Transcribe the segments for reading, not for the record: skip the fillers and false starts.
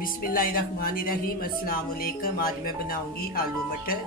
बिस्मिल्लाहिर्रहमानिर्रहीम। अस्सलाम वालेकुम। आज मैं बनाऊंगी आलू मटर।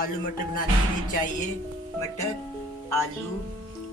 आलू मटर बनाने के लिए चाहिए मटर, आलू,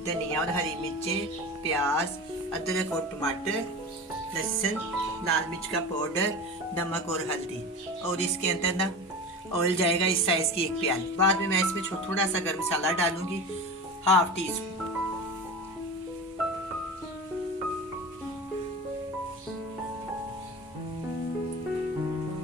धनिया और हरी मिर्चें, प्याज, अदरक और टमाटर, लहसुन, लाल मिर्च का पाउडर, नमक और हल्दी। और इसके अंदर ना ऑयल जाएगा इस साइज की एक प्याली। बाद में मैं इसमें थोड़ा सा गर्म मसाला डालूंगी, हाफ टी स्पून।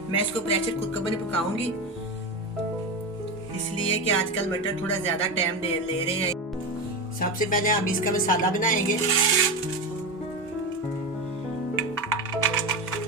मैं इसको प्रेशर कुकर में पकाऊंगी, इसलिए कि आजकल मटर थोड़ा ज्यादा टाइम ले रहे हैं। सबसे पहले हम इसका मसाला बनाएंगे।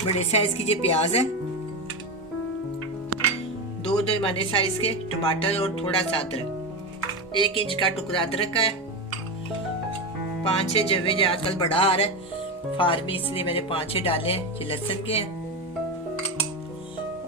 बड़े साइज की ये प्याज है, 2 दरमियाने साइज के टमाटर और थोड़ा सा अदरक, 1 इंच का टुकड़ा अदरक का है, 5-6 जवे जो आजकल बड़ा आ रहा है फार्मी, इसलिए मैंने 5-6 डाले हैं। ये लहसुन के हैं।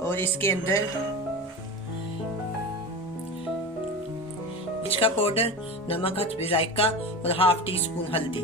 और इसके अंदर मिर्च का पाउडर, नमक का जायका और हाफ टी स्पून हल्दी।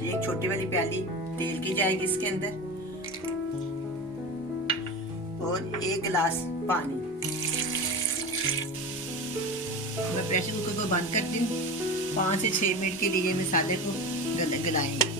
ये एक छोटी वाली प्याली तेल की जाएगी इसके अंदर, और 1 गिलास पानी। मैं प्रेशर कुकर को बंद करती हूँ। 5 से 6 मिनट के लिए मसाले को गलाएंगे।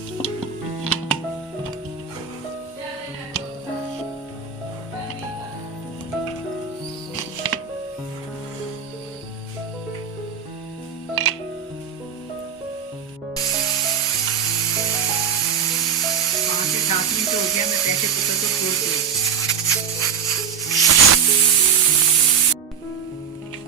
हो गया, मैं प्रेशर कुकर को खोलती हूँ।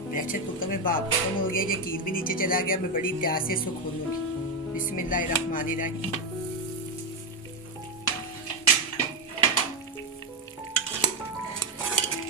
प्रेशर कुकर में भाप खत्म हो गया, ये कील भी नीचे चला गया। मैं बड़ी प्यास से इसको खोलूंगी। बिस्मिल्लाहिर्रहमानिर्रहीम।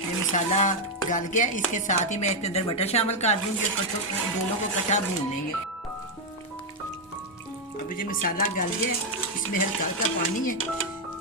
ये मसाला गल गया, इसके साथ ही मैं इसके अंदर मटर शामिल कर दूंगी। दोनों को इकट्ठा भून लेंगे। अब ये मसाला गल गया, इसमें हल्का हल्का पानी है,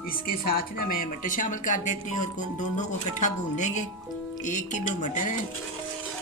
इसके साथ ना मैं मटर शामिल कर देती हूँ और दोनों को इकट्ठा भून लेंगे। 1 किलो मटर है,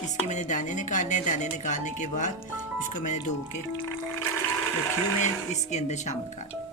इसके मैंने दाने निकालने हैं। दाने निकालने के बाद इसको मैंने धो के रखे हुए हैं, इसके अंदर शामिल कर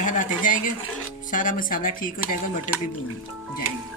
हलाते जाएंगे। सारा मसाला ठीक हो जाएगा, मटर भी भून जाएंगे।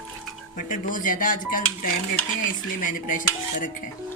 मटर बहुत ज़्यादा आजकल टाइम लेते हैं, इसलिए मैंने प्रेशर कुकर रखा है।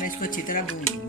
मैं इसको अच्छी तरह भून लूँगी।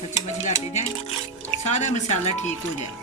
सच्चे मचलाते जाए, सारा मसाला ठीक हो जाए।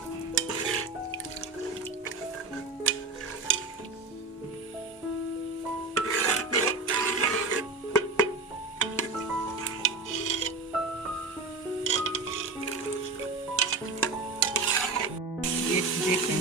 ये देखें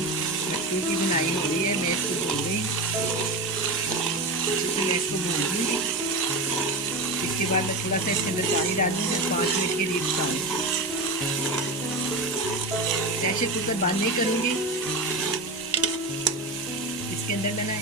मट्टी की बुनाई हो रही है। मैं इसको भून गई, मैं इसको भून दूँगी। इसके बाद मैं थोड़ा सा इसके अंदर पानी डालूंगी, 5 मिनट के लिए पकाऊंगी। प्रेशर कुकर बंद नहीं करूँगी। इसके अंदर मैंने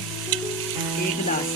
1 गिलास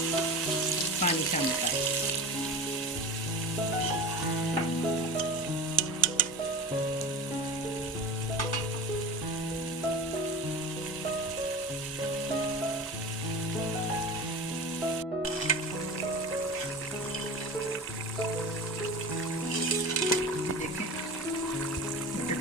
पानी शामिल किया।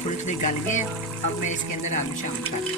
थोड़े गल गए। अब मैं इसके अंदर आलू शामिल कर दूँ।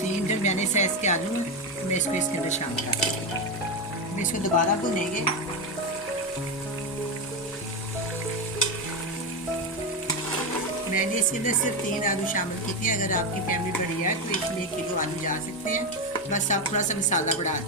तीन दरमियाने साइज के आलू मैं इसको इसके अंदर शामिल कर दूँ। मैं इसको दोबारा भूनेंगे। मैंने इसके अंदर सिर्फ 3 आलू शामिल किए हैं। अगर आपकी फैमिली बड़ी है तो इसमें 1 किलो आलू जा सकते हैं। बस आप थोड़ा सा मसाला बढ़ा दें।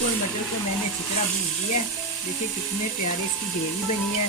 और मटर को मैंने अच्छी तरह भून लिया है। देखिए कितने प्यारे इसकी ग्रेवी बनी है,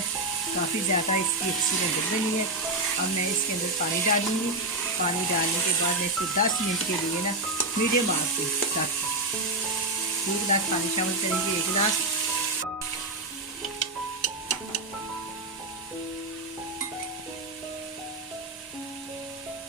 काफ़ी ज़्यादा इसकी अच्छी लग बनी है। अब मैं इसके अंदर पानी डालूंगी। पानी डालने के बाद मैं इसको 10 मिनट के लिए ना मीडियम आंच पे तक 2 गिलास पानी शामिल करेंगे। 1 गिलास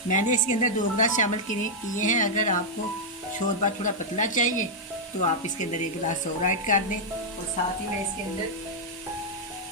मैंने इसके अंदर 2 गिलास शामिल किए हैं। अगर आपको शोरबा थोड़ा पतला चाहिए तो आप इसके अंदर 1 गिलास और ऐड कर दें। और साथ ही मैं इसके अंदर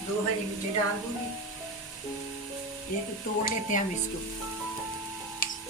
2 हरी मिर्चें डाल दूँगी। एक तोड़ लेते हैं हम इसको।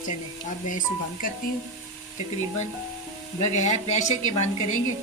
चले अब मैं इसको बंद करती हूँ। तकरीबन बगैर प्रेशर के बंद करेंगे।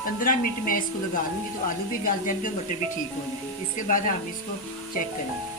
15 मिनट मैं इसको लगा लूँगी तो आलू भी गल जाएंगे और मटर भी ठीक हो जाएंगे। इसके बाद हम इसको चेक करेंगे।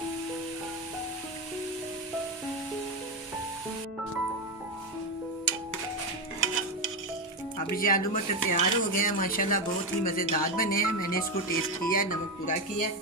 अब ये आलू मटर तैयार हो गए हैं माशाल्लाह, बहुत ही मज़ेदार बने हैं। मैंने इसको टेस्ट किया है, नमक पूरा किया है।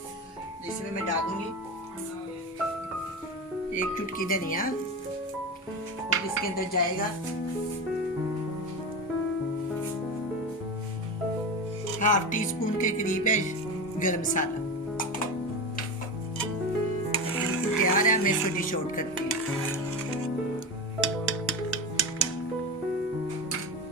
इसमें मैं डालूँगी 1 चुटकी धनिया और इसके अंदर जाएगा ½ टीस्पून के करीब है गरम मसाला। बिल्कुल तैयार है, मैं इसको डिश आउट करती हूँ।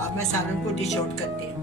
अब मैं सालन को डिश आउट करती हूँ।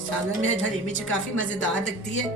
सालन में हरी मिर्च काफी मजेदार लगती है।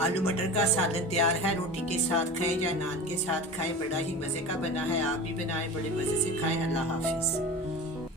आलू मटर का सालन तैयार है। रोटी के साथ खाएं या नान के साथ खाएं, बड़ा ही मजे का बना है। आप भी बनाएं, बड़े मजे से खाएं। अल्लाह हाफिज।